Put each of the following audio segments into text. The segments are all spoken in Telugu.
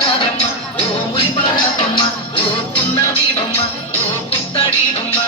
మురిపాలమ్మ ఓ మురిపాలమ్మ ఓ పున్నమి బొమ్మ ఓ పుత్తడి బొమ్మ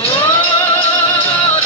ఓ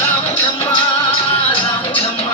రాములమ్మ రాములమ్మ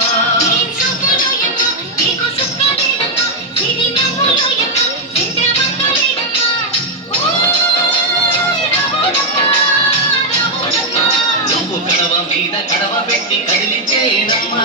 నువ్వు కడవ మీద కడవ పెట్టి కదిలించేనమ్మా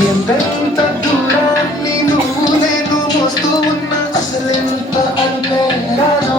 ఎంతెంత దూరాన్ని నువ్వు నేను మోస్తూ ఉన్న అసలెంత అల్పేరాను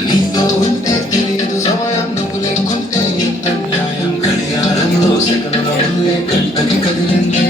నీతో ఉంటే తెలియదు సమయం నువ్వు లేకుంటే ఎంత న్యాయం గడియారంలో సెకనుల వల్లే గంటకి కదిలిందే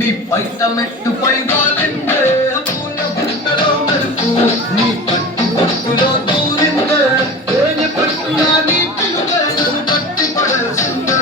నీ పైట మెట్టుపై వాలిందే పూల గుట్టలో మెరుపు నీ పట్టు పట్టులో దూరిందే ఏని పట్టులా నీ పిలువే నువ్వు పట్టి పడేసిందే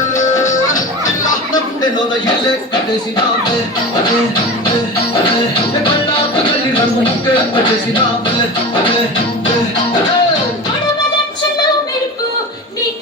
గుండెలో ఎల్లే కట్టేసినావే అదే అదే అదే కళ్ళా పగలి రంగు ముక్కే పట్టేసినావే అదే అదే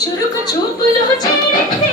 చురుకు చూపులో చేరిందే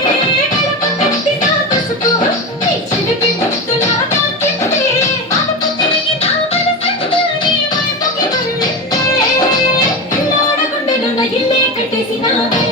ఇల్లే కట్టేసినావే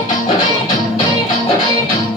ఏ, ఏ,